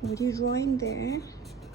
What are you drawing there?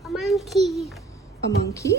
A monkey. A monkey?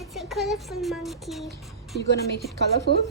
It's a colorful monkey. You're gonna make it colorful?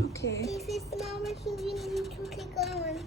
Okay. This is small machine. You need to keep going.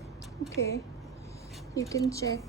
Okay. You can check.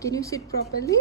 Can you sit properly?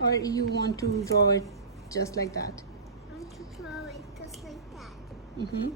Or you want to draw it just like that? I want to draw it just like that. Mm-hmm.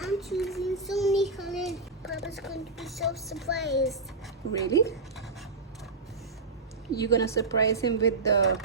I'm choosing so many colors. Papa's going to be so surprised. Really? You're gonna surprise him with the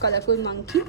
colorful monkey?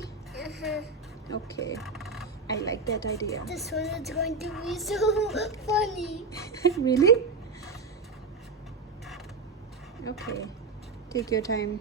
Okay. I like that idea. This one is going to be so funny. Really? Okay. Take your time.